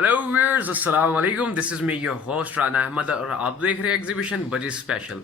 Hello viewers, अस्सलाम वालेकुम। This is me your host Rana Ahmad और आप देख रहे हैं एग्जीबिशन बजी स्पेशल।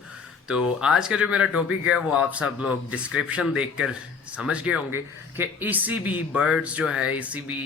तो आज का जो मेरा टॉपिक है वो आप सब लोग डिस्क्रिप्शन देखकर समझ गए होंगे कि ईसीबी बर्ड्स जो है, ईसीबी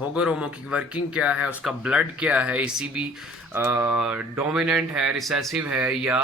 होगोरोमो की वर्किंग क्या है, उसका ब्लड क्या है, ईसीबी डोमिनेंट है, रिसेसिव है या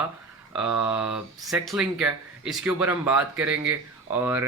सेक्स लिंक है, इसके ऊपर हम बात करेंगे। और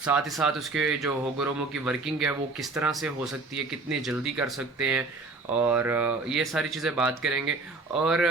साथ ही साथ उसके जो होगोरोमो की वर्किंग है वो किस तरह से हो सकती है, कितनी जल्दी कर सकते हैं, और ये सारी चीज़ें बात करेंगे। और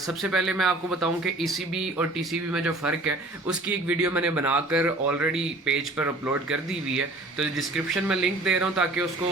सबसे पहले मैं आपको बताऊं कि ईसीबी और टीसीबी में जो फ़र्क है उसकी एक वीडियो मैंने बनाकर ऑलरेडी पेज पर अपलोड कर दी हुई है, तो डिस्क्रिप्शन में लिंक दे रहा हूं ताकि उसको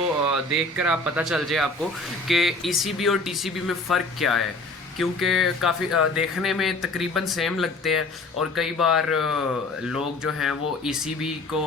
देखकर आप पता चल जाए आपको कि ईसीबी और टीसीबी में फ़र्क क्या है। क्योंकि काफ़ी देखने में तकरीबन सेम लगते हैं और कई बार लोग जो हैं वो ईसीबी को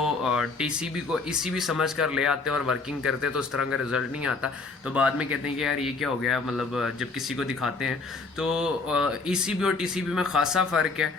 टीसीबी को ईसीबी समझ कर ले आते हैं और वर्किंग करते हैं, तो उस तरह का रिज़ल्ट नहीं आता। तो बाद में कहते हैं कि यार ये क्या हो गया, मतलब जब किसी को दिखाते हैं तो ईसीबी और टीसीबी में ख़ासा फ़र्क है।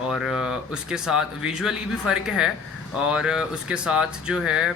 और उसके साथ विजुअली भी फ़र्क है, और उसके साथ जो है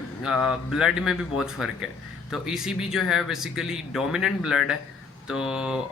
ब्लड में भी बहुत फ़र्क है। तो ईसीबी जो है बेसिकली डोमिनेंट ब्लड है, तो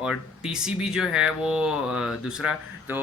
और टीसीबी जो है वो दूसरा। तो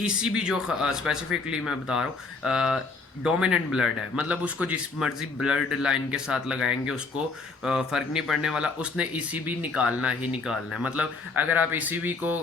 ईसीबी जो स्पेसिफिकली मैं बता रहा हूँ डोमिनेंट ब्लड है, मतलब उसको जिस मर्जी ब्लड लाइन के साथ लगाएंगे उसको फ़र्क नहीं पड़ने वाला, उसने ईसीबी निकालना ही निकालना है। मतलब अगर आप ईसीबी को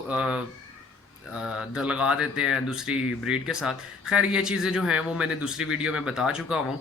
लगा देते हैं दूसरी ब्रीड के साथ, खैर ये चीज़ें जो हैं वो मैंने दूसरी वीडियो में बता चुका हूँ,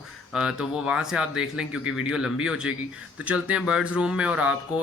तो वो वहाँ से आप देख लें क्योंकि वीडियो लंबी हो जाएगी। तो चलते हैं बर्ड्स रूम में और आपको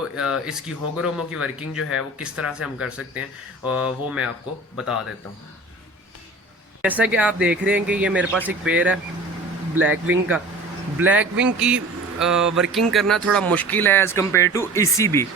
इसकी होगोरोमो की वर्किंग जो है वो किस तरह से हम कर सकते हैं वो मैं आपको बता देता हूँ। जैसा कि आप देख रहे हैं कि ये मेरे पास एक पेयर है ब्लैक विंग का। ब्लैक विंग की वर्किंग करना थोड़ा मुश्किल है as compare to ECB.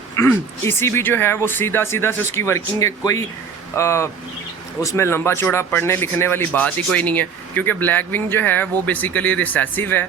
ECB जो है वो सीधा सीधा से उसकी वर्किंग है, कोई उसमें लंबा चौड़ा पढ़ने लिखने वाली बात ही कोई नहीं है, क्योंकि ब्लैक विंग जो है वो बेसिकली रिसेसिव है।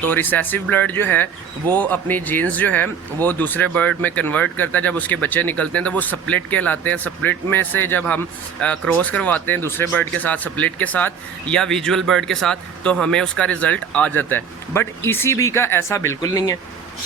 तो रिसेसिव ब्लड जो है वो अपनी जीन्स जो है वो दूसरे बर्ड में कन्वर्ट करता है। जब उसके बच्चे निकलते हैं तो वो स्प्लिट कहलाते हैं। स्प्लिट में से जब हम क्रॉस करवाते हैं दूसरे बर्ड के साथ, स्प्लिट के साथ या विजुअल बर्ड के साथ, तो हमें उसका रिज़ल्ट आ जाता है। बट ईसीबी का ऐसा बिल्कुल नहीं है।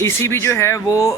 ईसीबी जो है वो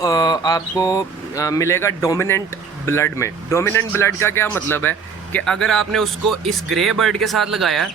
आपको मिलेगा डोमिनेंट ब्लड में। डोमिनेंट ब्लड का क्या मतलब है कि अगर आपने उसको इस ग्रे बर्ड के साथ लगाया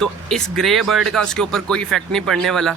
तो इस ग्रे बर्ड का उसके ऊपर कोई इफेक्ट नहीं पड़ने वाला।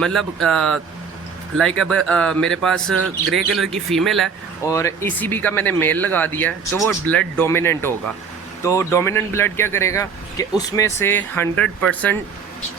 मतलब लाइक अब मेरे पास ग्रे कलर की फ़ीमेल है और ईसीबी का मैंने मेल लगा दिया है, तो वो ब्लड डोमिनेंट होगा। तो डोमिनेंट ब्लड क्या करेगा कि उसमें से 100%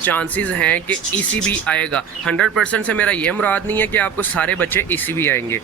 चांसेस हैं कि ईसीबी आएगा। 100% से मेरा ये मुराद नहीं है कि आपको सारे बच्चे ईसीबी आएंगे।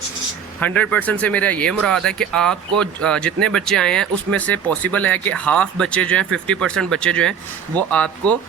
100% से मेरा ये मुराद है कि आपको जितने बच्चे आए हैं उसमें से पॉसिबल है कि हाफ़ बच्चे जो हैं, 50% बच्चे जो हैं वो आपको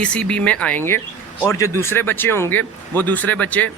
ईसीबी में आएंगे, और जो दूसरे बच्चे होंगे वो दूसरे बच्चे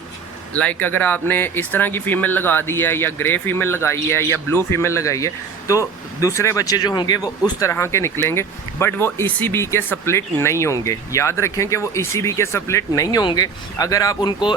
लाइक अगर आपने इस तरह की फ़ीमेल लगा दी है या ग्रे फीमेल लगाई है या ब्लू फीमेल लगाई है, तो दूसरे बच्चे जो होंगे वो उस तरह के निकलेंगे, बट वो ईसीबी के स्प्लिट नहीं होंगे। याद रखें कि वो ईसीबी के स्प्लिट नहीं होंगे। अगर आप उनको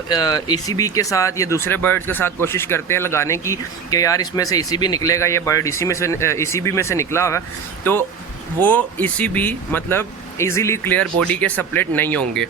ईसीबी के साथ या दूसरे बर्ड्स के साथ कोशिश करते हैं लगाने की कि यार इसमें से ईसीबी निकलेगा, ये बर्ड ईसीबी में से निकला हुआ, तो वो ईसीबी मतलब ईजीली क्लियर बॉडी के स्प्लिट नहीं होंगे।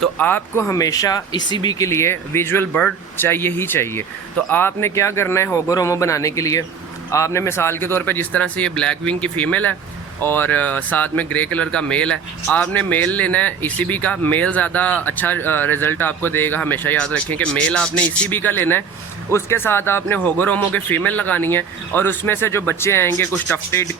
तो आपको हमेशा ईसीबी के लिए विजुअल बर्ड चाहिए ही चाहिए। तो आपने क्या करना है होगोरोमो बनाने के लिए, आपने मिसाल के तौर पे जिस तरह से ये ब्लैक विंग की फ़ीमेल है और साथ में ग्रे कलर का मेल है, आपने मेल लेना है ईसीबी का। मेल ज़्यादा अच्छा रिज़ल्ट आपको देगा, हमेशा याद रखें कि मेल आपने ईसीबी का लेना है। उसके साथ आपने होगोरोमो के फ़ीमेल लगानी है, और उसमें से जो बच्चे आएंगे कुछ टफ्टेड,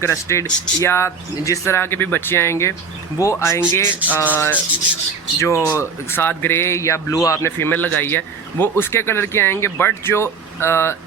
क्रस्टेड या जिस तरह के भी बच्चे आएंगे वो आएंगे जो साथ ग्रे या ब्लू आपने फ़ीमेल लगाई है वो उसके कलर के आएंगे। बट जो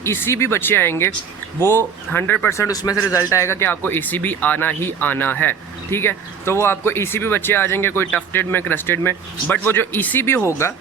ईसीबी बच्चे आएंगे वो 100% उसमें से रिज़ल्ट आएगा कि आपको ईसीबी आना ही आना है। ठीक है, तो वो आपको ईसीबी बच्चे आ जाएंगे कोई टफ्टेड में, क्रस्टेड में, बट वो जो ईसीबी होगा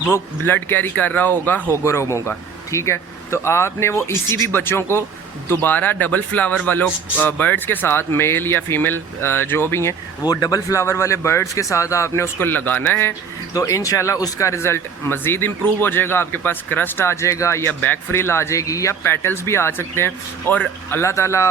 वो ब्लड कैरी कर रहा होगा होगोरोमो का। ठीक है, तो आपने वो ईसीबी बच्चों को दोबारा डबल फ्लावर वालों बर्ड्स के साथ, मेल या फीमेल जो भी हैं, वो डबल फ्लावर वाले बर्ड्स के साथ आपने उसको लगाना है। तो इंशाल्लाह उसका रिज़ल्ट मज़ीद इम्प्रूव हो जाएगा। आपके पास क्रस्ट आ जाएगा या बैक फ्रिल आ जाएगी या पेटल्स भी आ सकते हैं, और अल्लाह ताला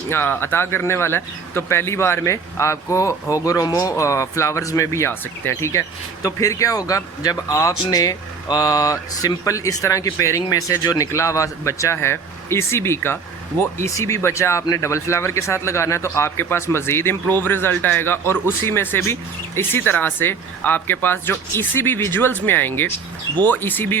अता करने वाला है तो पहली बार में आपको होगोरोमो फ्लावर्स में भी आ सकते हैं। ठीक है, तो फिर क्या होगा, जब आपने सिंपल इस तरह की पेयरिंग में से जो निकला हुआ बच्चा है ECB का, वो ECB बच्चा आपने डबल फ्लावर के साथ लगाना है, तो आपके पास मज़ीद इम्प्रूव रिज़ल्ट आएगा। और उसी में से भी इसी तरह से आपके पास जो ECB विजुअल्स में आएंगे, वो ECB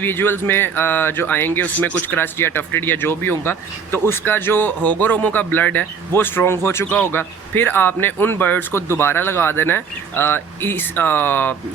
विजुअल्स में जो आएंगे उसमें कुछ क्रस्ट या टफ्टेड या जो भी होगा, तो उसका जो होगोरोमो का ब्लड है वो स्ट्रॉन्ग हो चुका होगा। फिर आपने उन बर्ड्स को दोबारा लगा देना है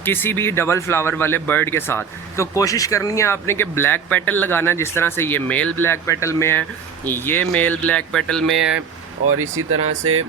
किसी भी डबल फ्लावर वाले बर्ड के साथ। तो कोशिश करनी है आपने कि ब्लैक पेटल लगाना, जिस तरह से ये मेल ब्लैक पेटल में है, ये मेल ब्लैक पेटल में है, और इसी तरह से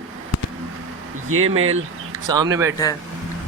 ये मेल सामने बैठा है,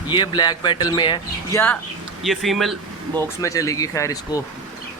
ये ब्लैक पेटल में है, या ये फीमेल बॉक्स में चलेगी। खैर इसको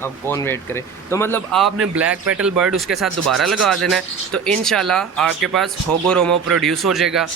अब कौन वेट करे। तो मतलब आपने ब्लैक पेटल बर्ड उसके साथ दोबारा लगा देना है, तो इंशाल्लाह आपके पास होगोरोमो प्रोड्यूस हो जाएगा।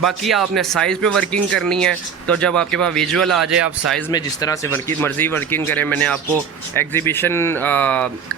बाकी आपने साइज़ पे वर्किंग करनी है, तो जब आपके पास विजुअल आ जाए आप साइज़ में जिस तरह से मर्ज़ी वर्किंग करें। मैंने आपको एग्जीबिशन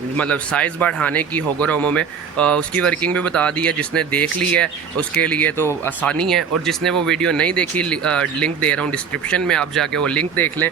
मतलब साइज़ बढ़ाने की होगोरोमो में उसकी वर्किंग भी बता दी है। जिसने देख ली है उसके लिए तो आसानी है, और जिसने वो वीडियो नहीं देखी लिंक दे रहा हूँ डिस्क्रिप्शन में, आप जाके वो लिंक देख लें।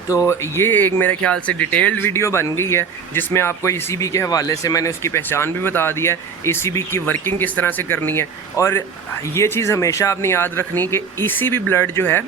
तो ये एक मेरे ख्याल से डिटेल्ड वीडियो बन गई है, जिसमें आपको ECB के हवाले से मैंने उसकी पहचान भी बता दी है, ECB की वर्किंग किस तरह से करनी है। और ये चीज़ हमेशा आपने याद रखनी है कि ECB ब्लड जो है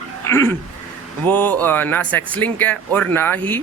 वो ना सेक्स लिंक है और ना ही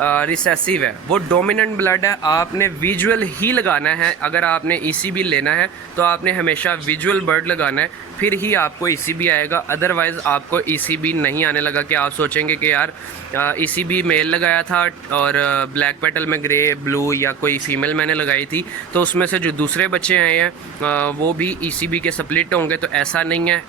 रिसेसिव है, वो डोमिनेंट ब्लड है। आपने विजुअल ही लगाना है। अगर आपने ECB लेना है तो आपने हमेशा विजुअल बर्ड लगाना है, फिर ही आपको ECB आएगा। अदरवाइज़ आपको ECB नहीं आने लगा कि आप सोचेंगे कि यार ECB मेल लगाया था और ब्लैक पेटल में ग्रे ब्लू या कोई फीमेल मैंने लगाई थी, तो उसमें से जो दूसरे बच्चे आए हैं वो भी ECB के स्प्लिट होंगे। तो ऐसा नहीं है।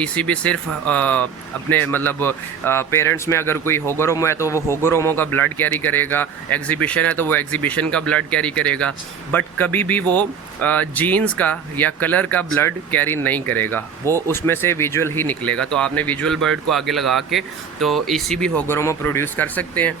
ECB सिर्फ अपने मतलब पेरेंट्स में अगर कोई होगोरोमो है तो वो होगोरोमो का ब्लड कैरी करेगा, एग्जीबिशन है तो वो एग्जीबिशन का ब्लड कैरी करेगा, बट कभी भी वो जीन्स का या कलर का ब्लड कैरी नहीं करेगा, वो उसमें से विजुअल ही निकलेगा। तो आपने विजुअल बर्ड को आगे लगा के तो ECB होगोरोमो प्रोड्यूस कर सकते हैं।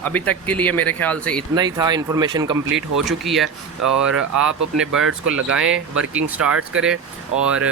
अभी तक के लिए मेरे ख्याल से इतना ही था। इन्फॉर्मेशन कंप्लीट हो चुकी है, और आप अपने बर्ड्स को लगाएं, वर्किंग स्टार्ट करें, और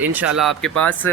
इंशाल्लाह आपके पास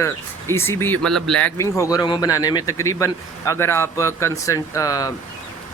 ECB मतलब ब्लैक विंग होगोरोमो बनाने में तकरीबन, अगर आप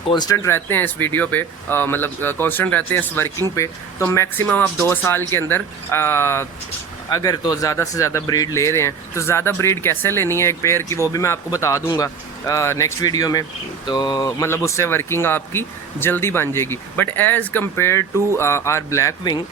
कांस्टेंट रहते हैं इस वीडियो पे मतलब कांस्टेंट रहते हैं इस वर्किंग पे, तो मैक्सिमम आप 2 साल के अंदर अगर तो ज़्यादा से ज़्यादा ब्रीड ले रहे हैं, तो ज़्यादा ब्रीड कैसे लेनी है एक पेयर की, वो भी मैं आपको बता दूंगा नेक्स्ट वीडियो में। तो मतलब उससे वर्किंग आपकी जल्दी बन जाएगी। But as compare to our black wing,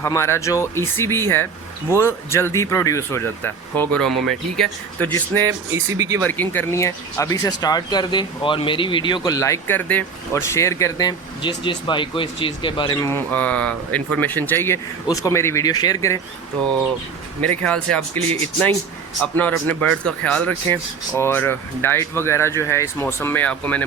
हमारा जो ECB है वो जल्दी प्रोड्यूस हो जाता है होगोरोमो में। ठीक है, तो जिसने ECB की वर्किंग करनी है अभी से स्टार्ट कर दे, और मेरी वीडियो को लाइक कर दें और शेयर कर दें। जिस भाई को इस चीज़ के बारे में इंफॉर्मेशन चाहिए उसको मेरी वीडियो शेयर करें। तो मेरे ख्याल से आपके लिए इतना ही। अपना और अपने बर्ड्स का ख्याल रखें, और डाइट वगैरह जो है इस मौसम में आपको मैंने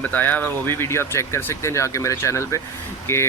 बताया है, वो भी वीडियो आप चेक कर सकते हैं जाके मेरे चैनल पे कि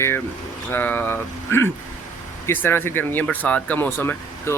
किस तरह से करनी है। बरसात का मौसम है, तो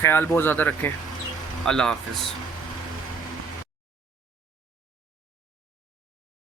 ख्याल बहुत ज़्यादा रखें। अल्लाह हाफ़िज़।